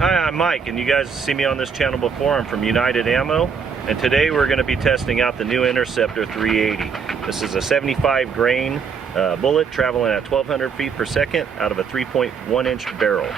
Hi, I'm Mike, and you guys see me on this channel before. I'm from United Ammo, and today we're going to be testing out the new Interceptor 380. This is a 75 grain bullet traveling at 1200 feet per second out of a 3.1 inch barrel.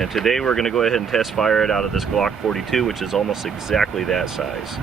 And today we're going to go ahead and test fire it out of this Glock 42, which is almost exactly that size.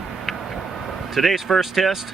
Today's first test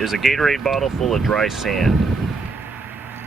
is a Gatorade bottle full of dry sand.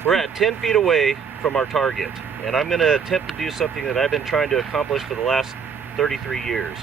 We're at 10 feet away from our target, and I'm going to attempt to do something that I've been trying to accomplish for the last 33 years.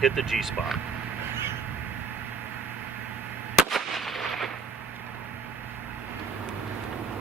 Hit the G-spot.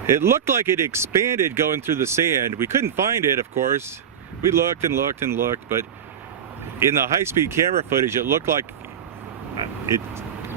It looked like it expanded going through the sand. We couldn't find it, of course. We looked and looked and looked, but in the high-speed camera footage, it looked like it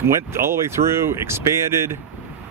went all the way through, expanded,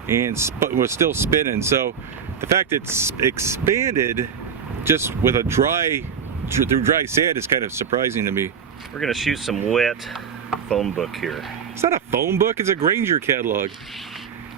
and was still spinning. So the fact it's expanded just with a through dry sand is kind of surprising to me. We're going to shoot some wet phone book here. It's not a phone book, it's a Granger catalog.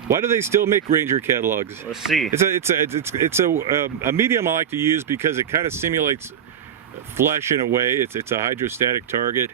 Why do they still make Granger catalogs? Let's see. It's a medium I like to use because it kind of simulates flesh in a way. It's a hydrostatic target,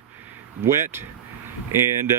wet, and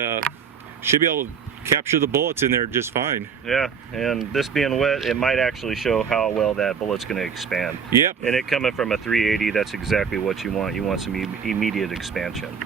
should be able to capture the bullets in there just fine. Yeah, and this being wet, it might actually show how well that bullet's going to expand. Yep. And it coming from a 380, that's exactly what you want. You want some immediate expansion.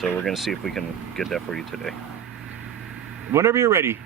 So we're going to see if we can get that for you today. Whenever you're ready.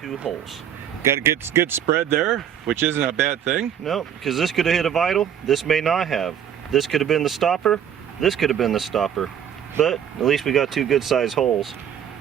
2 holes. Got a good spread there, which isn't a bad thing. No, because this could have hit a vital. This may not have. This could have been the stopper. This could have been the stopper. But at least we got 2 good sized holes.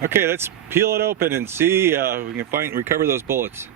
Okay, let's peel it open and see if we can recover those bullets.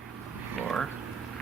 More.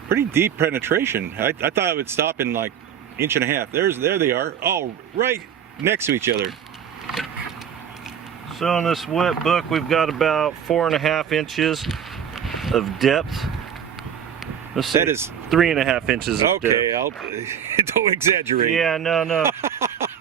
Pretty deep penetration. I thought it would stop in like 1.5 inches. There they are. Oh, right next to each other. So in this wet book, we've got about 4.5 inches of depth. Let's see. That is 3.5 inches of okay, depth. don't exaggerate. Yeah, no.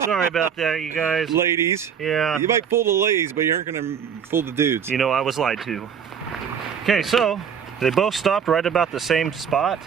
Sorry about that, you guys. Ladies. Yeah. You might fool the ladies, but you aren't going to fool the dudes. You know, I was lied to. Okay, so they both stopped right about the same spot,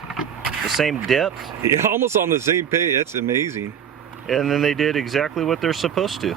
the same depth. Yeah, almost on the same page. That's amazing. And then they did exactly what they're supposed to.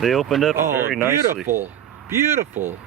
They opened up very nicely. Beautiful. Beautiful.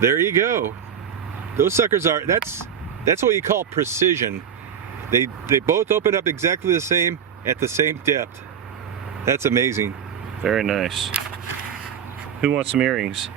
There you go. Those suckers are, that's what you call precision. They both open up exactly the same at the same depth. That's amazing. Very nice. Who wants some earrings?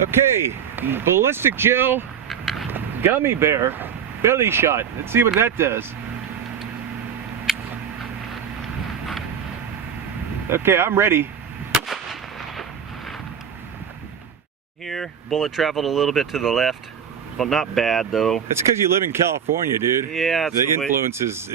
Okay, ballistic gel gummy bear belly shot. Let's see what that does. Okay, I'm ready. Here, bullet traveled a little bit to the left. Well, not bad though. That's because you live in California, dude. Yeah, the influence is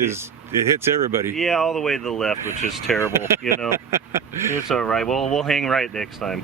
it hits everybody. Yeah, all the way to the left, which is terrible. You know, it's all right. Well, we'll hang right next time.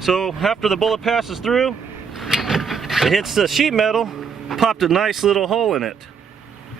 So after the bullet passes through, it hits the sheet metal, popped a nice little hole in it.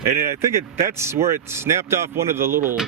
And I think that's where it snapped off one of the little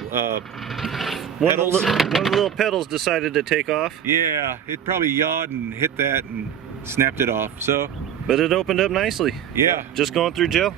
one of the little pedals decided to take off. Yeah, it probably yawed and hit that and snapped it off. So, but it opened up nicely. Yeah, just going through gel.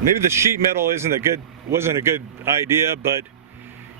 Maybe the sheet metal wasn't a good idea, but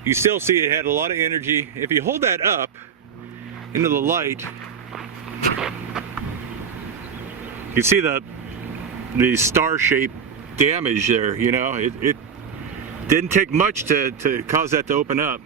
you still see it had a lot of energy. If you hold that up into the light, you see the star-shaped damage there. You know, it didn't take much to cause that to open up.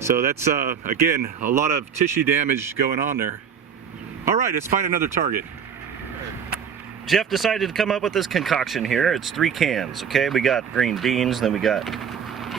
So that's again a lot of tissue damage going on there. All right, let's find another target. Jeff decided to come up with this concoction here. It's 3 cans, okay? We got green beans, then we got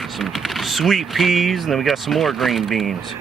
some sweet peas, and then we got some more green beans.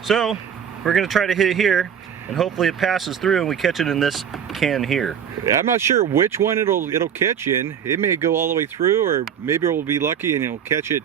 So we're gonna try to hit it here, and hopefully it passes through and we catch it in this can here. I'm not sure which one it'll catch in. It may go all the way through, or maybe we'll be lucky and it'll catch it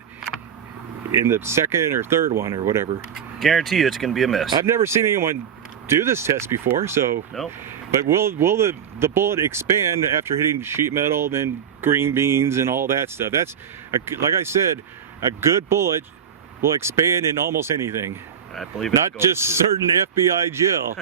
in the second or third one or whatever. Guarantee you it's gonna be a miss. I've never seen anyone do this test before, so. Nope. But will the bullet expand after hitting sheet metal, then green beans and all that stuff? That's, like I said, a good bullet will expand in almost anything. I believe it's not just certain FBI gel.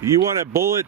You want a bullet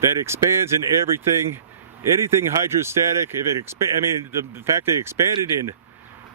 that expands in everything anything hydrostatic, if it the fact that it expanded in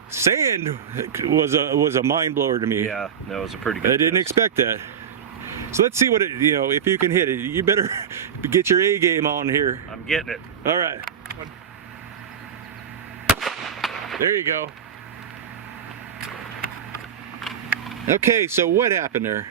sand was a mind blower to me. Yeah, that was a pretty good I didn't test. expect that. So let's see what it, if you can hit it. You better get your A game on here. I'm getting it. All right. There you go. Okay, so what happened there?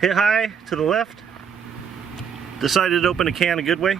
Hit high to the left. Decided to open a can a good way.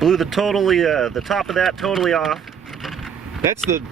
Blew the top of that totally off. That's the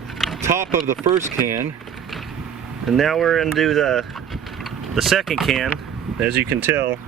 top of the first can. And now we're into the second can. As you can tell,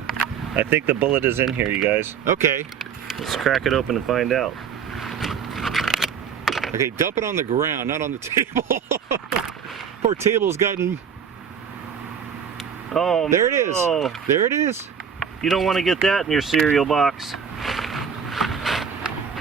I think the bullet is in here, you guys. Okay. Let's crack it open and find out. Okay, dump it on the ground, not on the table. Poor table's gotten... Oh, there it is. Oh, There it is. you don't want to get that in your cereal box.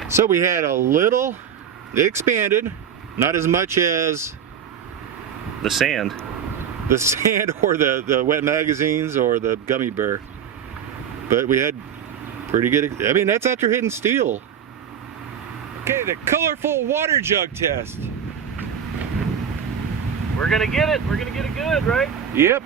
So we had a little, it expanded, not as much as The sand. the sand or the wet magazines or the gummy bear. But we had pretty good, I mean, that's after hitting steel. Okay, the colorful water jug test. We're gonna get it. We're gonna get it good, right? Yep,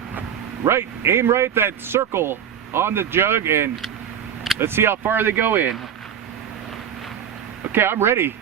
right, aim right that circle on the jug and let's see how far they go in. Okay, I'm ready.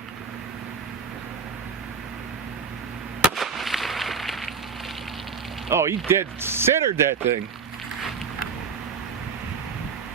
Oh, you dead centered that thing.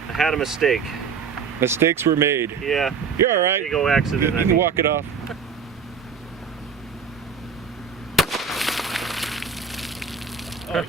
I had a mistake. Mistakes were made. Yeah. You're all right. Big ol' You accident. I can mean. walk it off.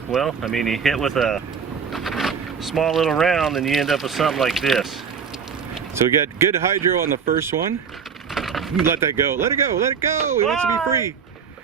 Well, I mean, you hit with a small little round, and you end up with something like this. So we got good hydro on the first one. Let that go. Let it go. Let it go. It wants to be free.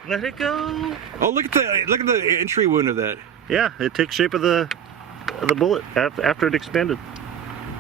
Let it go. Oh, look at the entry wound of that. Yeah, it took shape of the bullet after it expanded.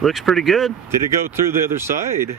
Looks pretty good. Did it go through the other side?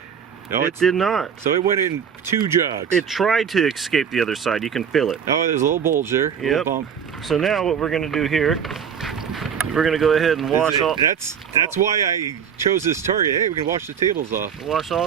No, It did not. So it went in 2 jugs. It tried to escape the other side. You can feel it. Oh, there's a little bulge there. A little Yep. bump. So now what we're gonna do here, we're gonna go ahead and wash all That's why I chose this target. Hey, we can wash the tables off.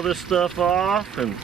this stuff off, and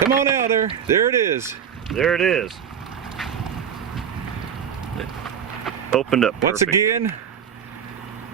Come on out there. There it is. there it is. It opened up Once perfect. again,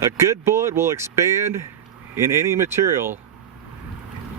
a good bullet will expand in any material,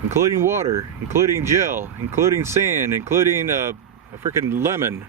including water, including gel, including sand, including a freaking lemon.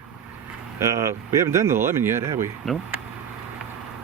We haven't done the lemon yet, have we? No.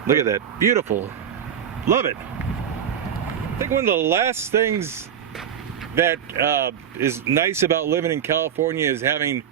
Look at that. Beautiful. Love it. I think one of the last things that is nice about living in California is having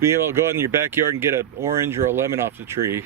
being able to go in your backyard and get an orange or a lemon off the tree.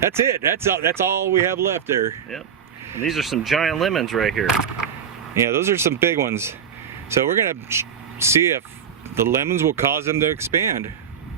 That's it. That's all we have left there. Yep. And these are some giant lemons right here. Yeah, those are some big ones. So we're gonna see if the lemons will cause them to expand,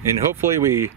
and hopefully we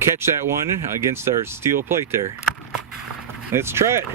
catch that one against our steel plate there. Let's try it.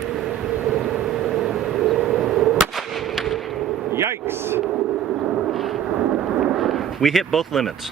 Yikes! We hit both lemons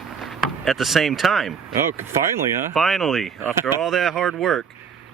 at the same time. Oh, finally, huh? Finally, after all that hard work.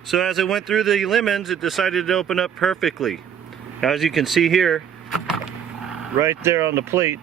So as it went through the lemons, it decided to open up perfectly. As you can see here, right there on the plate,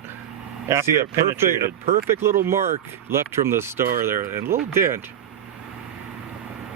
after See a it penetrated. perfect little mark left from the star there, and a little dent.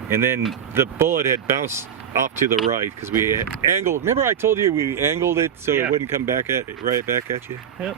And then the bullet had bounced off to the right because we had angled. Remember I told you we angled it so Yeah. it wouldn't come back right back at you? Yep.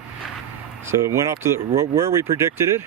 So it went off to where we predicted it.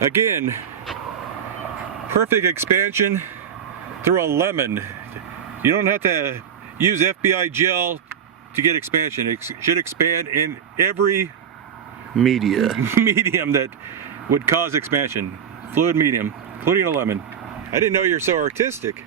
Again, perfect expansion through a lemon. You don't have to use FBI gel to get expansion. It should expand in every Media. medium that would cause expansion. Fluid medium, including a lemon. I didn't know you were so artistic.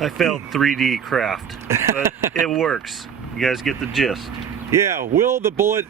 I failed 3D craft, but it works. You guys get the gist. Yeah, will the bullet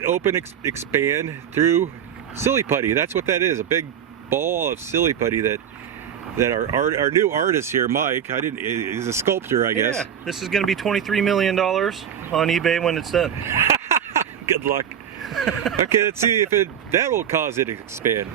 expand through silly putty? That's what that is, a big ball of silly putty that our new artist here, Mike, he's a sculptor, I guess. Yeah, this is going to be $23 million on eBay when it's done. Good luck. Okay, let's see if that will cause it to expand.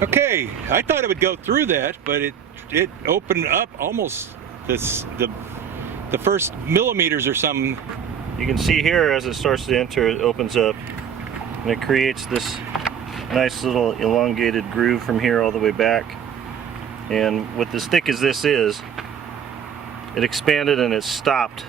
Okay, I thought it would go through that, but it it opened up almost the first millimeters or something. You can see here as it starts to enter, it opens up and it creates this nice little elongated groove from here all the way back. And with as thick as this is, it expanded and it stopped.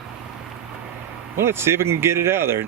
Well, let's see if we can get it out of there.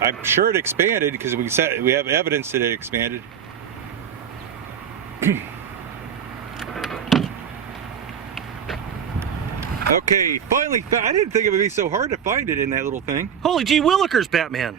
I'm sure it expanded because we have evidence that it expanded. Okay, finally found. I didn't think it would be so hard to find it in that little thing. Holy gee willikers, Batman!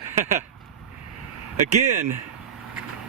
Again,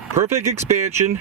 perfect expansion.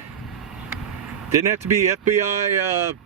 Didn't have to be FBI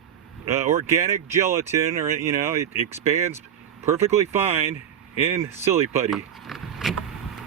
organic gelatin, or it expands perfectly fine in silly putty,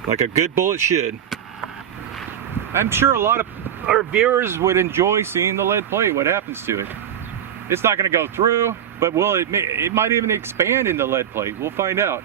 like a good bullet should. I'm sure a lot of our viewers would enjoy seeing the lead plate. What happens to it? It's not going to go through, but it might even expand in the lead plate. We'll find out.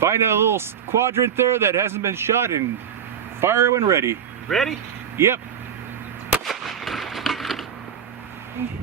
Find a little quadrant there that hasn't been shot and fire when ready. Ready? Yep.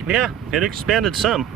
Yeah, it expanded some.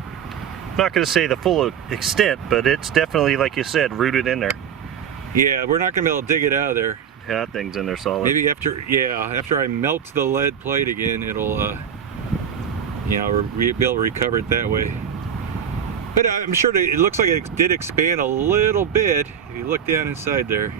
I'm not going to say the full extent, but it's definitely, like you said, rooted in there. Yeah, we're not going to be able to dig it out of there. Yeah, that thing's in there solid. Maybe after I melt the lead plate again, it'll be able to recover it that way. But I'm sure it looks like it did expand a little bit if you look down inside there.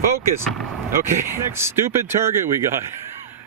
Focus. Okay, next stupid target we got.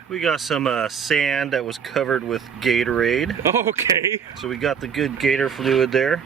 We got some sand that was covered with Gatorade. Oh, okay. So we got the good Gator fluid there.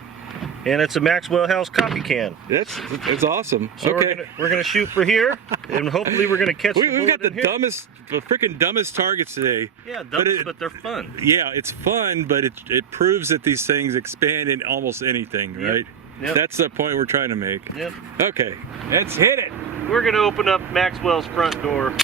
And it's a Maxwell House coffee can. It's awesome. So okay. we're gonna shoot for here, and hopefully we're gonna catch. We've got the freaking dumbest targets today. Yeah, dumb, but they're fun. Yeah, it's fun, but it proves that these things expand in almost anything, right? Yep. That's the point we're trying to make. Yep. Okay, let's hit it. We're gonna open up Maxwell's front door.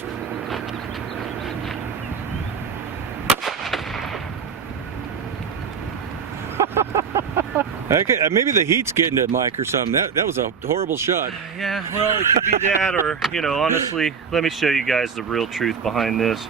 Okay, maybe the heat's getting to Mike or something. That was a horrible shot. Yeah, well, it could be that, or honestly, let me show you guys the real truth behind this.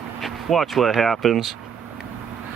Watch what happens.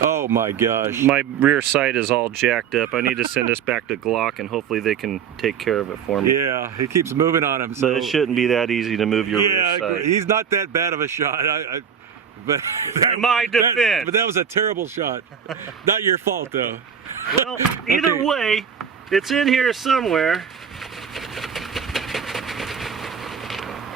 Oh my gosh. My rear sight is all jacked up. I need to send this back to Glock, and hopefully they can take care of it for me. Yeah, he keeps moving on him. So but it shouldn't be that easy to move your rear sight. He's not that bad of a shot. But in my defense. But that was a terrible shot. Not your fault, though. Well, either way, it's in here somewhere.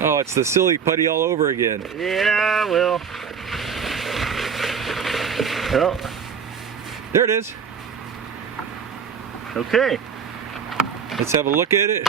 Oh, it's the silly putty all over again. Yeah, well. Well. There it is. Okay. Let's have a look at it.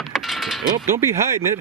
Oh, don't be hiding it.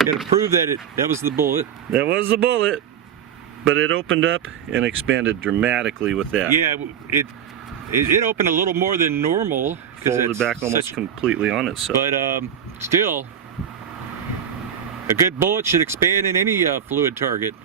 Got to prove that that was the bullet. That was the bullet. But it opened up and expanded dramatically with that. Yeah, it opened a little more than normal. Folded back almost completely on itself. But still, a good bullet should expand in any fluid target.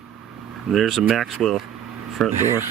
There's a Maxwell front door.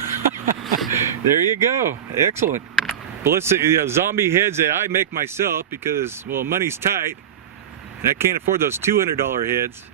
There you go. Excellent. Well, let's see, zombie heads that I make myself because, well, money's tight and I can't afford those $200 heads.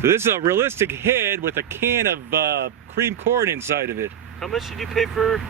So this is a realistic head with a can of cream corn inside of it. How much did you pay for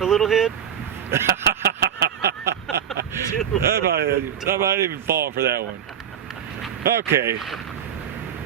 a little head? I might even fall for that one. Okay.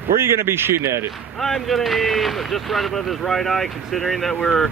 Where are you going to be shooting at it? I'm going to aim just right above his right eye, considering that we're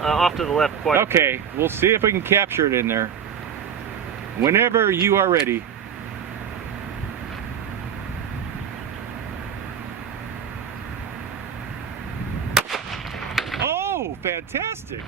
off to the left quite. Okay, we'll see if we can capture it in there. Whenever you are ready. Oh, fantastic!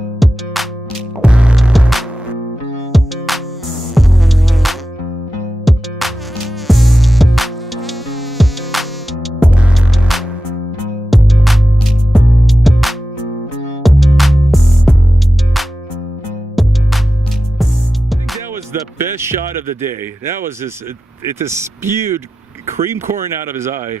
The best shot of the day. That was just, it just spewed cream corn out of his eye.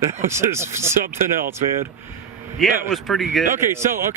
That was just something else, man. Yeah, it was pretty good. Okay, so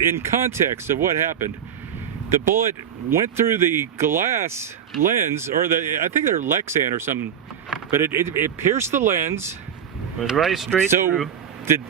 in context of what happened, the bullet went through the glass lens, or I think they're Lexan or something, but it pierced the lens. It was right straight through. Did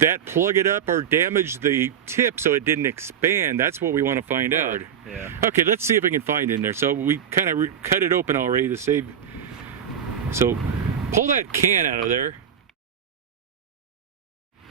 that plug it up or damage the tip so it didn't expand? That's what we want to find out. Yeah. Okay, let's see if we can find in there. So we kind of cut it open already to save. So pull that can out of there,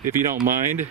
if you don't mind.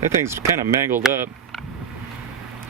That thing's kind of mangled up.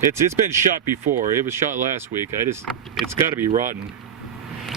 It's been shot before. It was shot last week. It's got to be rotten.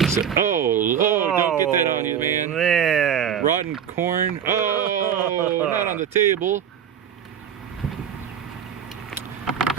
So, don't get that on you, man. Man. Rotten corn. Oh, not on the table.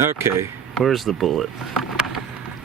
Okay. Where's the bullet?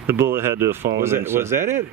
The bullet had to have fallen. Was that it?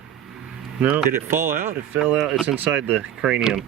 No. Did it fall out? It fell out. It's inside the cranium.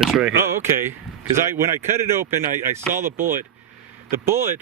It's right here. Oh, okay. Because when I cut it open, I saw the bullet. The bullet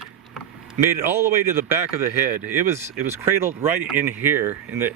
made it all the way to the back of the head. It was cradled right in here. It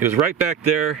was right back there.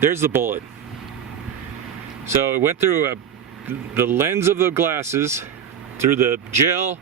There's the bullet. So it went through the lens of the glasses, through the gel,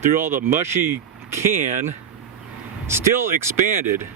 through all the mushy can, still expanded.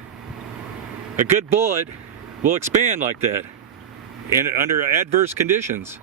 A good bullet will expand like that, and under adverse conditions.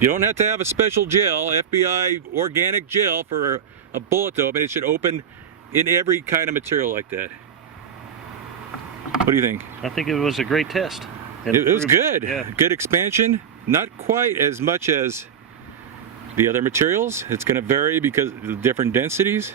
You don't have to have a special gel, FBI organic gel, for a bullet to open. It should open in every kind of material like that. What do you think? I think it was a great test. It was good. Yeah. Good expansion. Not quite as much as the other materials. It's going to vary because of the different densities.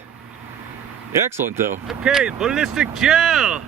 Excellent though. Okay, ballistic gel.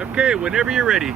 Okay, whenever you're ready.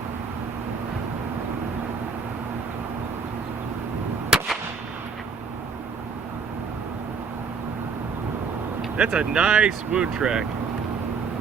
That's a nice wound track.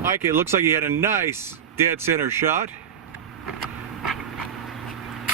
Mike, it looks like you had a nice dead center shot.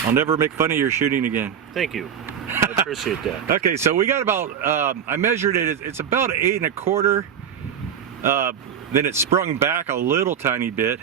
I'll never make fun of your shooting again. Thank you. I appreciate that. Okay, so we got about, I measured it, it's about 8 1/4. Then it sprung back a little tiny bit.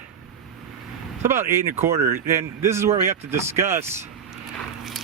It's about 8 1/4. And this is where we have to discuss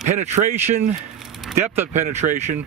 penetration, depth of penetration,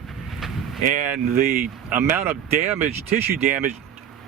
and the amount of damage, tissue damage,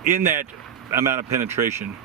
in that amount of penetration.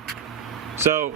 So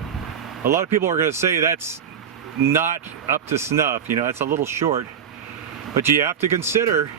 a lot of people are going to say that's not up to snuff, you know, that's a little short. But you have to consider,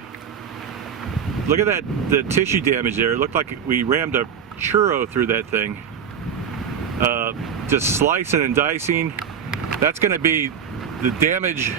look at that, the tissue damage there. It looked like we rammed a churro through that thing. Just slicing and dicing, that's going to be the damage.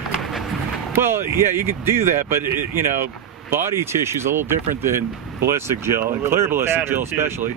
Well, yeah, you can do that, but you know, body tissue is a little different than ballistic gel, and clear ballistic gel especially.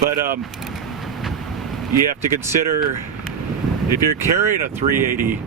But you have to consider, if you're carrying a 380,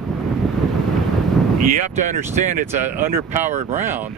you have to understand it's an underpowered round.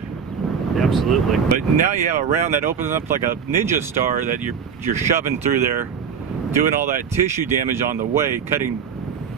Absolutely. But now you have a round that opens up like a ninja star that you're shoving through there, doing all that tissue damage on the way, cutting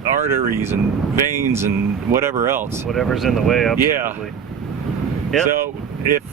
arteries and veins and whatever else. Whatever's in the way, absolutely. Yeah. Yep. So if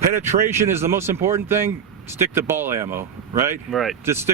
penetration is the most important thing, stick to ball ammo, right? Right. Just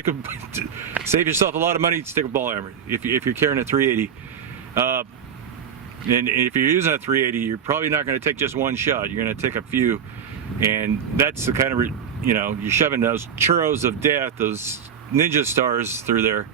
save yourself a lot of money, stick with ball ammo if you're carrying a 380. And if you're using a 380, you're probably not going to take just one shot. You're going to take a few, and that's the kind of, you know, you're shoving those churros of death, those ninja stars through there,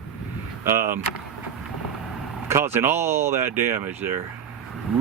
causing all that damage there.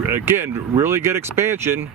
Again, really good expansion,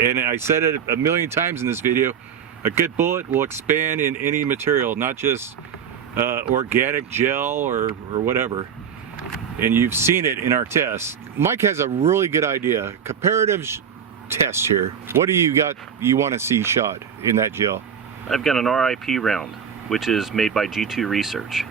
and I said it a million times in this video, a good bullet will expand in any material, not just organic gel or whatever. And you've seen it in our tests. Mike has a really good idea. Comparative test here. What do you got you want to see shot in that gel? I've got an RIP round, which is made by G2 Research.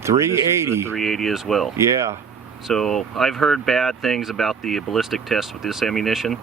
380. This is the 380 as well. Yeah. So I've heard bad things about the ballistic test with this ammunition,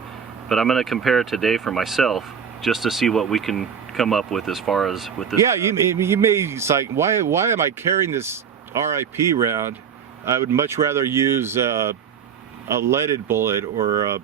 but I'm going to compare it today for myself just to see what we can come up with as far as with this. Yeah, you may like, why am I carrying this RIP round? I would much rather use a leaded bullet or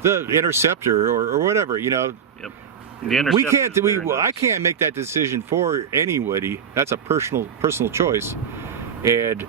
the Interceptor or whatever, you know. Yep. The Interceptor I can't make that decision for anybody. That's a personal choice. And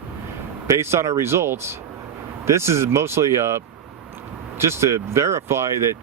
based on our results, this is mostly just to verify that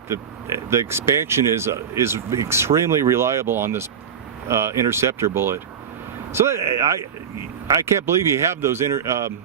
the expansion is extremely reliable on this Interceptor bullet. So I can't believe you have those RIP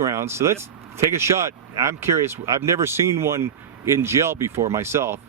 rounds. So let's take a shot. I'm curious. I've never seen one in gel before myself,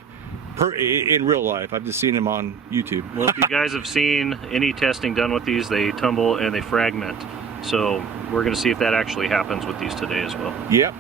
in real life. I've just seen them on YouTube. Well, if you guys have seen any testing done with these, they tumble and they fragment. So we're going to see if that actually happens with these today as well. Yep.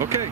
Okay.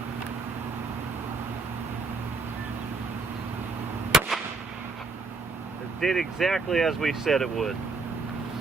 It did exactly as we said it would.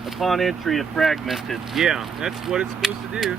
Upon entry, it fragmented. Yeah, that's what it's supposed to do.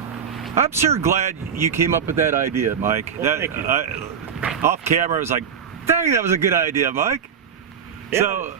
I'm sure glad you came up with that idea, Mike. Well, thank you. Off camera, I was like, dang, that was a good idea, Mike. Yeah, So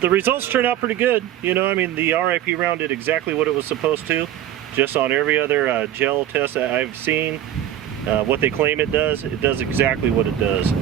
the results turned out pretty good. You know, I mean, the RIP round did exactly what it was supposed to. Just on every other gel test that I've seen, what they claim it does exactly what it does.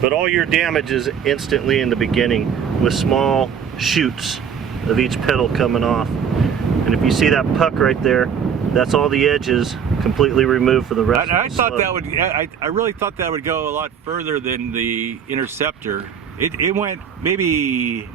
But all your damage is instantly in the beginning with small shoots of each petal coming off. And if you see that puck right there, that's all the edges completely removed for the rest of the I thought slope. that would. I really thought that would go a lot further than the Interceptor. It went maybe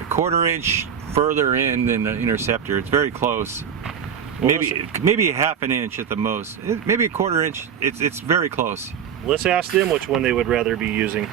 a 1/4 inch further in than the Interceptor. It's very close. Well, Maybe a 1/2 inch at the most. Maybe a 1/4 inch. It's very close. Let's ask them which one they would rather be using.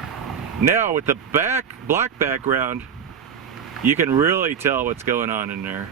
Now with the black background, you can really tell what's going on in there.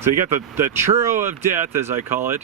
So you got the churro of death, as I call it,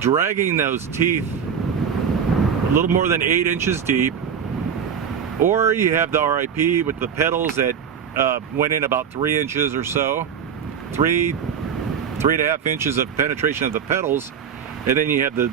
dragging those teeth a little more than 8 inches deep. Or you have the RIP with the petals that went in about 3 inches or so. 3.5 inches of penetration of the petals. And then you have the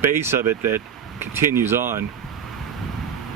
base of it that continues on.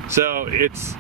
So it's,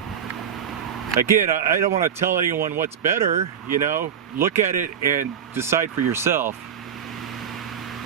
again, I don't want to tell anyone what's better, you know. Look at it and decide for yourself.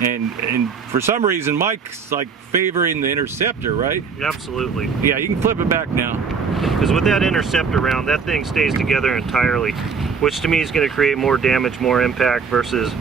And for some reason, Mike's like favoring the Interceptor, right? Absolutely. Yeah, you can flip it back now. Because with that Interceptor round, that thing stays together entirely, which to me is going to create more damage, more impact versus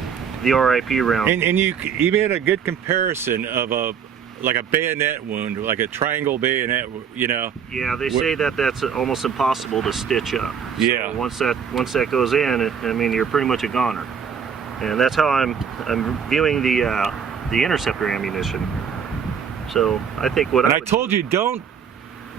the RIP round. And you made a good comparison of like a bayonet wound, like a triangle bayonet, you know. Yeah, they say that that's almost impossible to stitch up. So Yeah. once that goes in, I mean, you're pretty much a goner. And that's how I'm viewing the Interceptor ammunition. So I think what I told you don't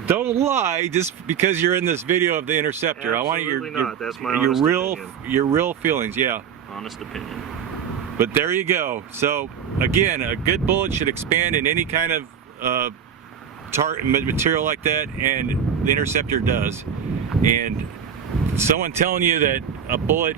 lie just because you're in this video of the Interceptor. Absolutely I want your not. That's my your honest opinion. opinion. Your real feelings, yeah. Honest opinion. But there you go. So again, a good bullet should expand in any kind of material like that, and the Interceptor does. And someone telling you that a bullet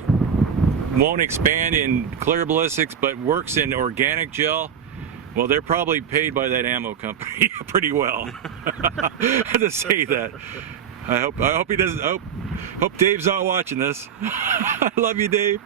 won't expand in clear ballistics but works in organic gel, well, they're probably paid by that ammo company pretty well. I have to say that. I hope he doesn't. Hope Dave's not watching this. I love you, Dave.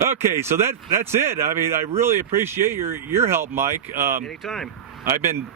Okay, so that's it. I mean, I really appreciate your help, Mike. Anytime. I've been,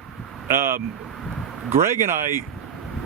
Greg and I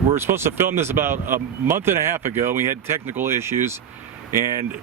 were supposed to film this about a month and a half ago. We had technical issues, and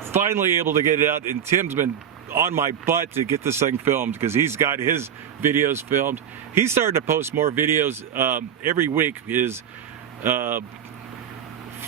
finally able to get it out. And Tim's been on my butt to get this thing filmed because he's got his videos filmed. He's starting to post more videos every week. His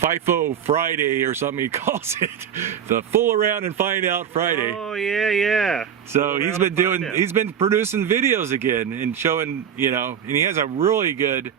FIFO Friday or something he calls it, the Fool Around and Find Out Friday. Oh yeah. So he's been producing videos again and showing, you know, and he has a really good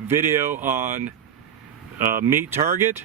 video on meat target,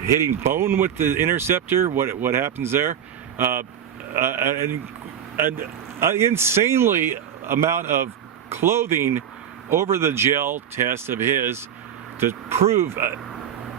hitting bone with the Interceptor, what happens there. An insanely amount of clothing over the gel test of his to prove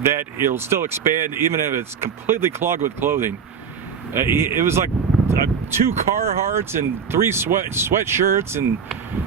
that it'll still expand even if it's completely clogged with clothing. It was like 2 Carhartts and 3 sweatshirts, and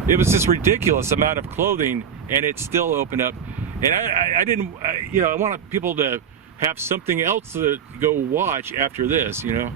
it was this ridiculous amount of clothing, and it still opened up. And I didn't, you know, I want people to have something else to go watch after this, you know.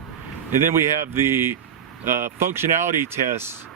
And then we have the functionality tests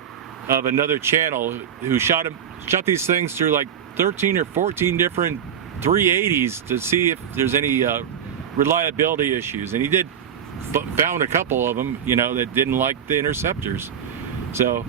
of another channel who shot these things through like 13 or 14 different 380s to see if there's any reliability issues. And he did found a couple of them, you know, that didn't like the Interceptors. So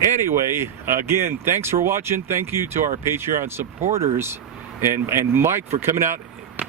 anyway, again, thanks for watching. Thank you to our Patreon supporters and Mike for coming out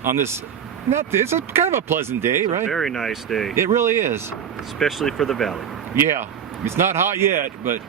on this. It's a kind of a pleasant day, right? Very nice day. It really is. Especially for the valley. Yeah, it's not hot yet, but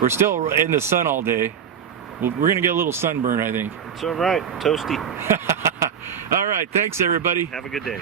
we're still in the sun all day. We're gonna get a little sunburn, I think. It's all right. Toasty. All right, thanks everybody. Have a good day.